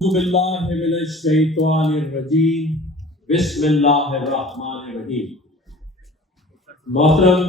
باللہ من الشیطان الرجیم بسم اللہ الرحمن الرحیم۔ محترم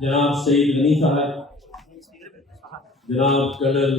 جناب سعید غنی صاحب، جناب کرنل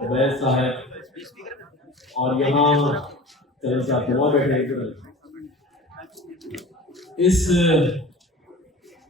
عبید صاحب اور یہاں کرنل صاحب جمع بیٹھے ہیں، اس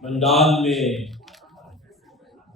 پنڈال میں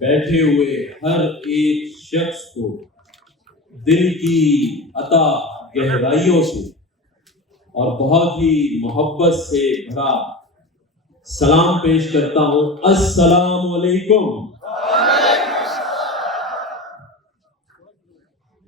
بیٹھے ہوئے ہر ایک شخص کو دل کی عطا گہرائیوں سے اور بہت ہی محبت سے بھرا سلام پیش کرتا ہوں۔ السلام علیکم۔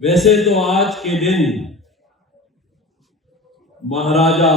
ویسے تو آج کے دن مہاراجا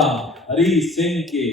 ہری سنگھ کے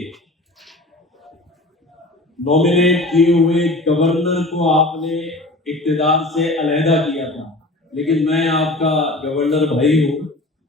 نومینیٹ کیے ہوئے گورنر کو آپ نے اقتدار سے علیحدہ کیا تھا، لیکن میں آپ کا گورنر بھائی ہوں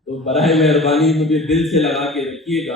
تو برائے مہربانی مجھے دل سے لگا کے رکھیے گا،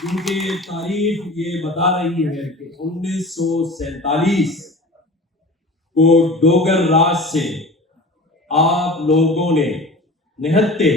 کیونکہ تاریخ یہ بتا رہی ہے کہ 1947 کو ڈوگر راج سے آپ لوگوں نے نہتے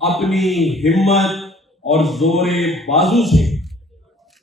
اپنی ہمت اور زور بازو سے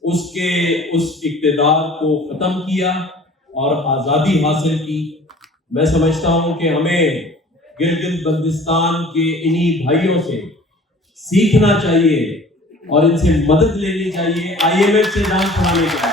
اس اقتدار کو ختم کیا اور آزادی حاصل کی۔ میں سمجھتا ہوں کہ ہمیں گلگت بلتستان کے انہی بھائیوں سے سیکھنا چاہیے اور ان سے مدد لینی چاہیے IMF سے جان چھڑانے کے لیے،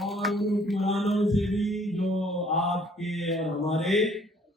اور ان حکمرانوں سے بھی جو آپ کے اور ہمارے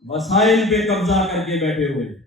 وسائل پہ قبضہ کر کے بیٹھے ہوئے ہیں،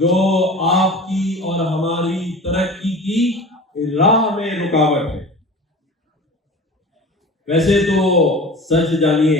جو آپ کی اور ہماری ترقی کی راہ میں رکاوٹ ہے۔ ویسے تو سچ جانیے،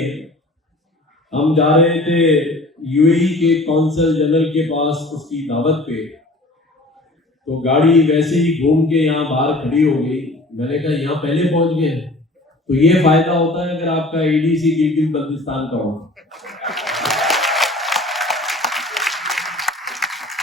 ہم جا رہے تھے UAE کے کونسل جنرل کے پاس اس کی دعوت پہ، تو گاڑی ویسے ہی گھوم کے یہاں باہر کھڑی ہو گئی۔ میں نے کہا یہاں پہلے پہنچ گئے، تو یہ فائدہ ہوتا ہے اگر آپ کا ADC گلگت بلتستان کا ہو۔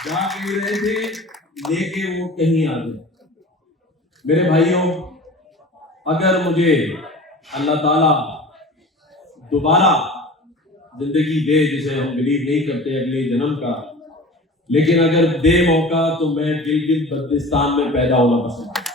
جا کہیں رہے تھے لے کے وہ کہیں آ گئے۔ میرے بھائیوں، اگر مجھے اللہ تعالیٰ دوبارہ زندگی دے، جسے ہم بلیو نہیں کرتے اگلے جنم کا، لیکن اگر دے موقع تو میں گلگت بلتستان میں پیدا ہونا پسند کروں۔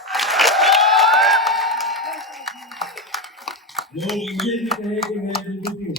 لوگ یہ بھی کہیں کہ میں گلگتی ہوں،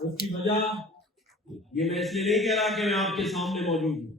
اس کی وجہ یہ میں اس لیے نہیں کہہ رہا کہ میں آپ کے سامنے موجود ہوں،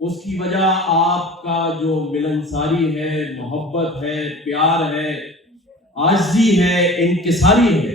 اس کی وجہ آپ کا جو ملنساری ہے، محبت ہے، پیار ہے، عاجزی ہے، انکساری ہے،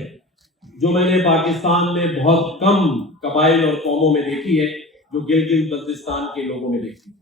جو میں نے پاکستان میں بہت کم قبائل اور قوموں میں دیکھی ہے، جو گلگت بلتستان کے لوگوں میں دیکھی ہے۔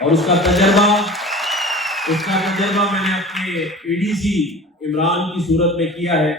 اور اس کا تجربہ میں نے اپنے ADC عمران کی صورت میں کیا ہے،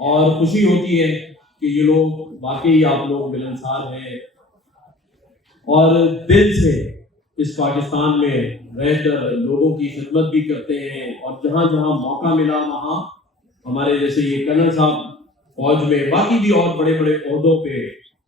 اور خوشی ہوتی ہے کہ یہ لوگ واقعی آپ لوگ ملنسار ہیں اور دل سے اس پاکستان میں رہ کر لوگوں کی خدمت بھی کرتے ہیں، اور جہاں جہاں موقع ملا وہاں ہمارے جیسے یہ کرنل صاحب فوج میں، باقی بھی اور بڑے بڑے عہدوں پہ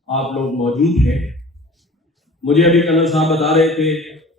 آپ لوگ موجود ہیں۔ مجھے ابھی کرنل صاحب بتا رہے تھے،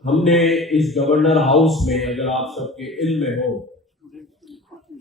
ہم نے اس گورنر ہاؤس میں، اگر آپ سب کے علم میں ہو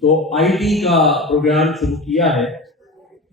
تو IT کا پروگرام شروع کیا ہے،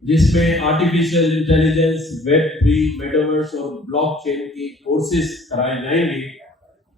جس میں آرٹیفیشل انٹیلیجنس، Web3، میٹاورس اور بلاک چین کی کورسز کرائے جائیں گے،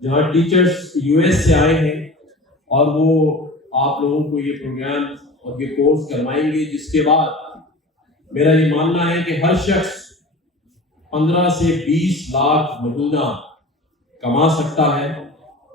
جہاں ٹیچرز US سے آئے ہیں اور وہ آپ لوگوں کو یہ پروگرام اور یہ کورس کروائیں گے، جس کے بعد میرا یہ ماننا ہے کہ ہر شخص 15 سے 20 لاکھ مہینہ کما سکتا ہے۔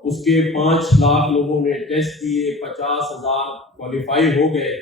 اس کے 5 لاکھ لوگوں نے ٹیسٹ دیے، 50,000 کوالیفائی ہو گئے،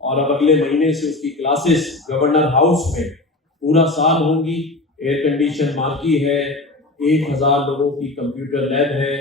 اور اب اگلے مہینے سے اس کی کلاسز گورنر ہاؤس میں پورا سال ہوں گی۔ ایئر کنڈیشن مارکی ہے، 1000 لوگوں کی کمپیوٹر لیب ہے،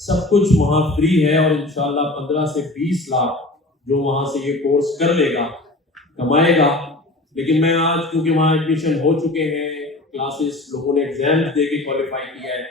سب کچھ وہاں فری ہے، اور انشاءاللہ 15 سے 20 لاکھ جو وہاں سے یہ کورس کر لے گا کمائے گا۔ لیکن میں آج کیونکہ وہاں ایڈمیشن ہو چکے ہیں، کلاسز لوگوں نے ایگزامز دے کے کوالیفائی کیا ہے،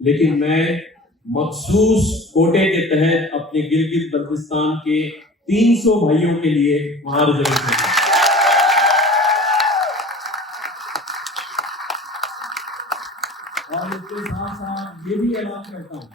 لیکن میں مخصوص کوٹے کے تحت اپنے گلگت بلتستان کے 300 بھائیوں کے لیے وہاں ریزرویشن اور اس کے ساتھ ساتھ یہ بھی اعلان کرتا ہوں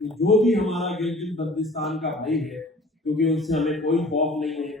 کہ جو بھی ہمارا گلگت بلتستان کا بھائی ہے کیونکہ ان سے ہمیں کوئی خوف نہیں ہے,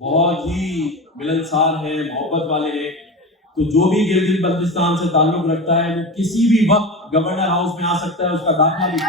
بہت ہی ملنسار ہیں, محبت والے ہیں. تو جو بھی گلگت بلتستان سے تعلق رکھتا ہے وہ کسی بھی وقت گورنر ہاؤس میں آ سکتا ہے, اس کا داخلہ بھی.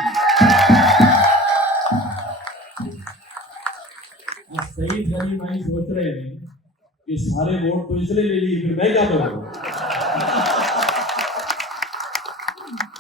سعید غنی بھائی سوچ رہے ہیں کہ سارے ووٹ تو اس نے لے لیے, پھر میں کیا کروں.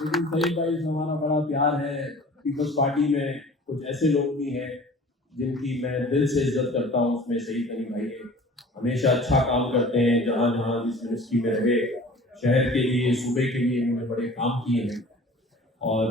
لیکن سعید بھائی سے ہمارا بڑا پیار ہے. پیپلز پارٹی میں کچھ ایسے لوگ بھی ہیں جن کی میں دل سے عزت کرتا ہوں, اس میں سعید غنی بھائی ہیں. ہمیشہ اچھا کام کرتے ہیں, جہاں جہاں جس منسٹری میں رہے, شہر کے لیے, صوبے کے لیے انہوں نے بڑے کام کیے ہیں اور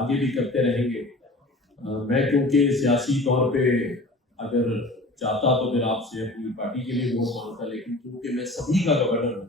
آگے بھی کرتے رہیں گے. میں کیونکہ سیاسی طور پہ اگر چاہتا تو پھر آپ سے اپنی پارٹی کے لیے ووٹ مانگتا, لیکن کیونکہ میں سبھی کا گورنر ہوں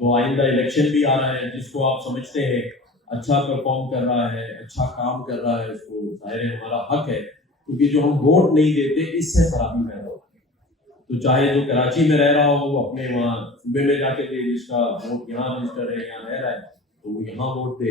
تو آئندہ الیکشن بھی آ رہا ہے, جس کو آپ سمجھتے ہیں اچھا پرفارم کر رہا ہے, اچھا کام کر رہا ہے, اس کو ظاہر ہے ہمارا حق ہے, کیونکہ جو ہم ووٹ نہیں دیتے اس سے خرابی پیدا ہوتی ہے. تو چاہے جو کراچی میں رہ رہا ہو وہ اپنے وہاں صوبے میں جا کے دے, جس کا ووٹ یہاں رجسٹر ہے, یہاں رہ رہا ہے تو وہ یہاں ووٹ دے.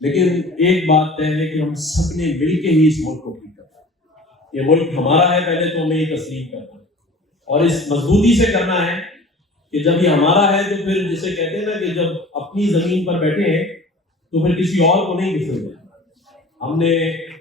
لیکن ایک بات طے ہے کہ ہم سب نے مل کے ہی اس ملک کو ٹھیک کرنا ہے. یہ ملک ہمارا ہے, پہلے تو ہمیں یہ تسلیم کرنا ہے اور اس مضبوطی سے کرنا ہے کہ جب یہ ہمارا ہے تو پھر جسے کہتے ہیں نا کہ جب اپنی زمین پر بیٹھے ہیں تو پھر کسی اور کو نہیں گھسیں گے. ہم نے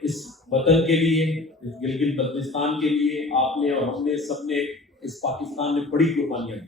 اس وطن کے لیے, اس گلگت بلتستان کے لیے, آپ نے اور ہم نے سب نے, اس پاکستان میں بڑی قربانیاں دی.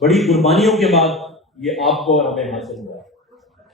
بڑی قربانیوں کے بعد یہ آپ کو اور ہمیں حاصل ہوا.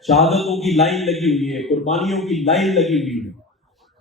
شہادتوں کی لائن لگی ہوئی ہے, قربانیوں کی لائن لگی ہوئی ہے.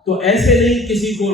تو ایسے نہیں کسی کو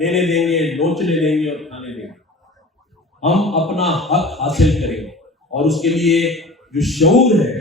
لینے دیں گے, نوچنے دیں گے اور کھانے دیں گے. ہم اپنا حق حاصل کریں گے اور اس کے لیے جو شعور ہے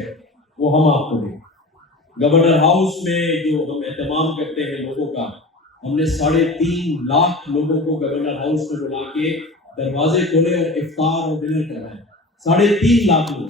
وہ ہم آپ کو دیں. گورنر ہاؤس میں جو ہم اہتمام کرتے ہیں لوگوں کا, ہم نے 3.5 لاکھ لوگوں کو گورنر ہاؤس میں بلا کے دروازے کھولے اور افطار اور ڈنر کرایا. 3.5 لاکھ لوگ.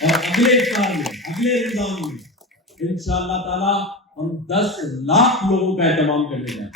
اور اگلے افطار میں, اگلے رمضان میں انشاءاللہ تعالی ہم 10 لاکھ لوگوں کا اہتمام کرنے جائیں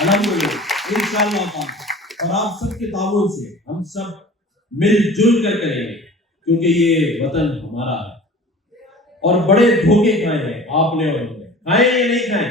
الحمدللہ انشاءاللہ تعالی. اور آپ سب کے تعاون سے ہم سب مل جل کر کریں گے, کیونکہ یہ وطن ہمارا ہے. اور بڑے دھوکے کھائے ہیں آپ نے اور ہم نے, کھائے یا نہیں کھائے؟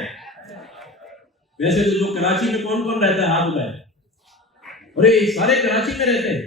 ویسے تو جو کراچی میں کون کون رہتا ہے ہاتھ اٹھائے. ارے سارے کراچی میں رہتے ہیں.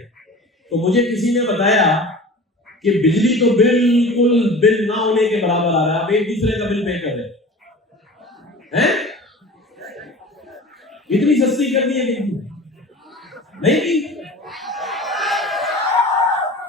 تو مجھے کسی نے بتایا کہ بجلی تو بالکل بل نہ ہونے کے برابر آ رہا ہے, آپ ایک دوسرے کا بل پے کر رہے ہیں. اتنی سستی کر دی ہے نہیں کی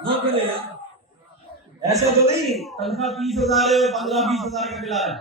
نہ کرے یار. ایسا تو نہیں تنخواہ 30,000 ہے اور 15-20,000 کا بل آ رہا ہے.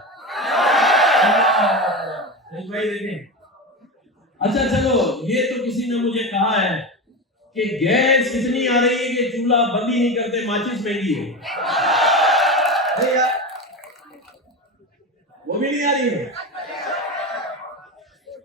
اچھا چلو, یہ تو کسی نے مجھے کہا ہے کہ گیس اتنی آ رہی ہے کہ چولہا بند ہی نہیں کرتے, ماچس مہنگی ہے. نہیں یار وہ بھی نہیں آ رہی ہے.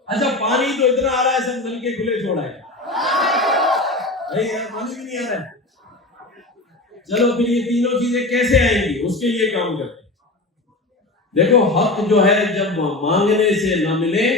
اچھا پانی تو اتنا آ رہا ہے سب نل کے کھلے چھوڑا ہے. نہیں یار پانی بھی نہیں آ رہا ہے. چلو پھر یہ تینوں چیزیں کیسے آئیں گی, اس کے لیے کام کرتے ہیں. دیکھو حق جو ہے جب مانگنے سے نہ ملے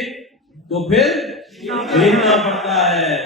تو پھر دینا پڑتا ہے.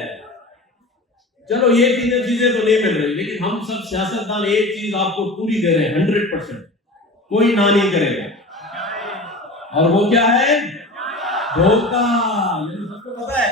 چلو یہ تینوں چیزیں تو نہیں مل رہی, لیکن ہم سب سیاستدان ایک چیز آپ کو پوری دے رہے ہیں 100%, کوئی نہ نہیں کرے گا. اور وہ کیا ہے؟ دھوکہ. سب کو پتا ہے.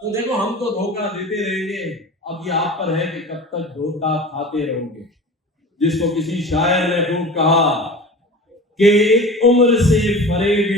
تو دیکھو ہم تو دھوکہ دیتے رہیں گے, اب یہ آپ پر ہے کہ کب تک دھوکہ کھاتے رہو گے. جس کو کسی شاعر نے خوب کہا کہ ایک عمر سے فریب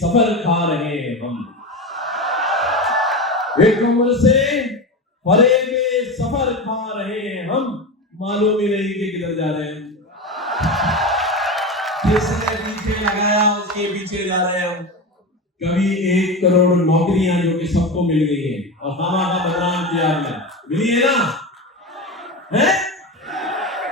سفر کھا رہے ہیں ہم, ایک عمر سے فریب سفر کھا رہے ہیں ہم, معلوم ہی نہیں کہ کدھر جا رہے ہیں. جس نے پیچھے لگایا اس کے پیچھے جا رہے ہیں ہم. کبھی 1 کروڑ نوکریاں جو کہ سب کو مل گئی ہیں اور خامہ کا بدنام کیا آپ نے, ملی ہے نا؟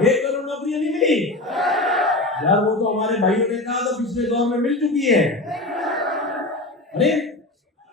1 کروڑ نوکریاں نہیں ملی یار, وہ تو ہمارے بھائیوں نے کہا تو پچھلے دور میں مل چکی ہے. ارے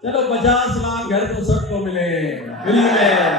چلو 50 لاکھ گھر تو سب کو ملے, ملی ملے یار,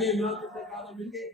یہ عمران نے کہا تو مل گئے.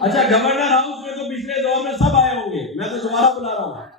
اچھا گورنر ہاؤس میں تو پچھلے دور میں سب آئے ہوں گے, میں تو دوبارہ بلا رہا ہوں.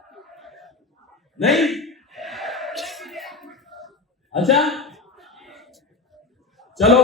نہیں اچھا چلو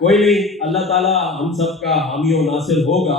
کوئی نہیں, اللہ تعالیٰ ہم سب کا حامی و ناصر ہوگا.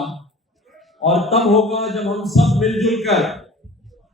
اور تب ہوگا جب ہم سب مل جل کر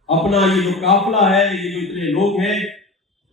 اپنا یہ جو قافلہ ہے، یہ جو اتنے لوگ ہیں،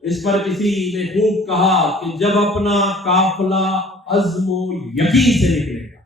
اس پر کسی نے خوب کہا کہ جب اپنا قافلہ عزم و یقین سے نکلے گا،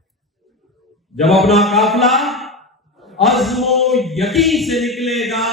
جب اپنا قافلہ عزم و یقین سے نکلے گا،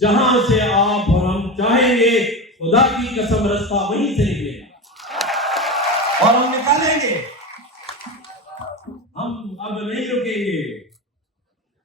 جہاں سے آپ اور ہم چاہیں گے، خدا کی قسم رستہ وہیں سے نکلے گا اور ہم نکالیں گے، ہم اب نہیں رکیں گے۔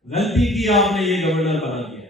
غلطی کی آپ نے یہ گورنر بنا دیا،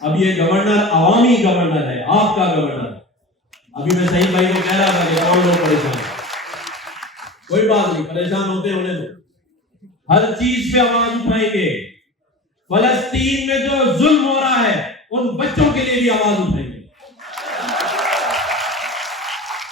اب یہ گورنر عوامی گورنر ہے، آپ کا گورنر ہے۔ ابھی میں صحیح بھائی کو کہہ رہا تھا کہ کون لوگ پریشان ہیں، کوئی بات نہیں، پریشان ہوتے ہونے دو، ہر چیز پہ آواز اٹھائیں گے۔ فلسطین میں جو ظلم ہو رہا ہے، ان بچوں کے لیے بھی آواز اٹھائیں گے،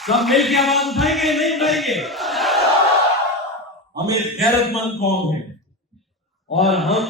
سب مل کے آواز اٹھائیں گے، نہیں اٹھائیں گے؟ ہم ایک غیرت مند قوم ہیں اور ہم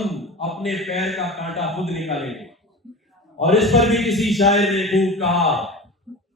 اپنے پیر کا کانٹا خود نکالیں گے۔ اور اس پر بھی کسی شاعر نے خوب کہا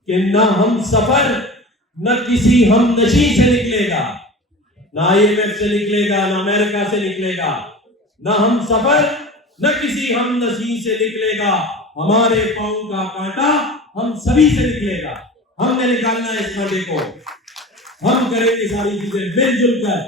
کہ نہ ہم سفر نہ کسی ہم نشیں سے نکلے گا، نہ IMF سے نکلے گا، نہ امریکہ سے نکلے گا، نہ ہم سفر نہ کسی ہم نشیں سے نکلے گا، ہمارے پاؤں کا کانٹا ہم سبھی سے نکلے گا۔ ہم نے نکالنا ہے اس کانٹے کو، ہم کریں گے ساری چیزیں مل جل کر،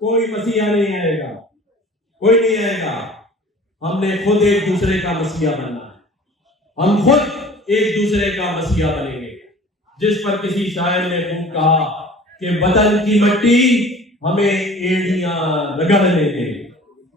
کوئی مسیحا نہیں آئے گا، کوئی نہیں آئے گا، ہم نے خود ایک دوسرے کا مسیحا بننا ہے، ہم خود ایک دوسرے کا مسیحا بنیں گے۔ جس پر کسی شاعر نے خوب کہا کہ وطن کی مٹی ہمیں ایڑیاں رگڑنے دے،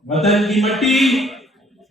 وطن کی مٹی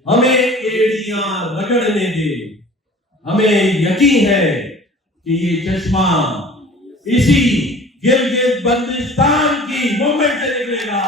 ہمیں ایڑیاں رگڑنے دے، ہمیں یقین ہے کہ یہ چشمہ اسی گلگت بلتستان کی موومنٹ سے نکلے گا،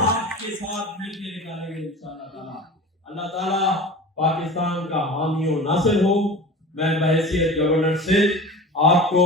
آپ کے ساتھ مل کے نکالیں گے انشاءاللہ تعالیٰ۔ اللہ تعالیٰ پاکستان کا حامی و ناصر ہو۔ میں بحیثیت گورنر سندھ آپ کو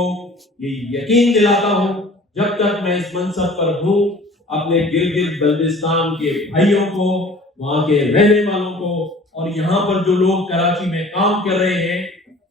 یہ یقین دلاتا ہوں، جب تک میں اس منصب پر ہوں، اپنے گلگت بلتستان کے بھائیوں کو، وہاں کے رہنے والوں کو، اور یہاں پر جو لوگ کراچی میں کام کر رہے ہیں،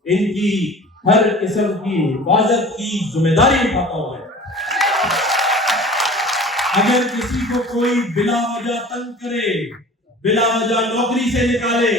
ان کی ہر قسم کی حفاظت کی ذمہ داری اٹھاتا ہوں۔ اگر کسی کو کوئی بلا وجہ تنگ کرے، بلا وجہ نوکری سے نکالے،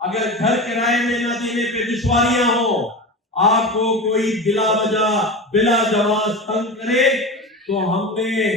اگر گھر کرائے میں نہ دینے پہ دشواریاں ہوں، آپ کو کوئی بلا وجہ بلا جواز تنگ کرے، تو ہم نے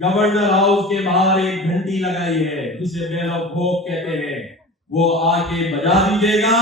گورنر ہاؤس کے باہر ایک گھنٹی لگائی ہے جسے بیل آف ہوپ کہتے ہیں، وہ آ کے بجا دیجیے گا،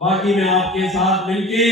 باقی میں آپ کے ساتھ مل کے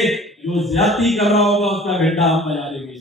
جو زیادتی کر رہا ہوگا اس کا گھنٹا ہم بجا لیں گے۔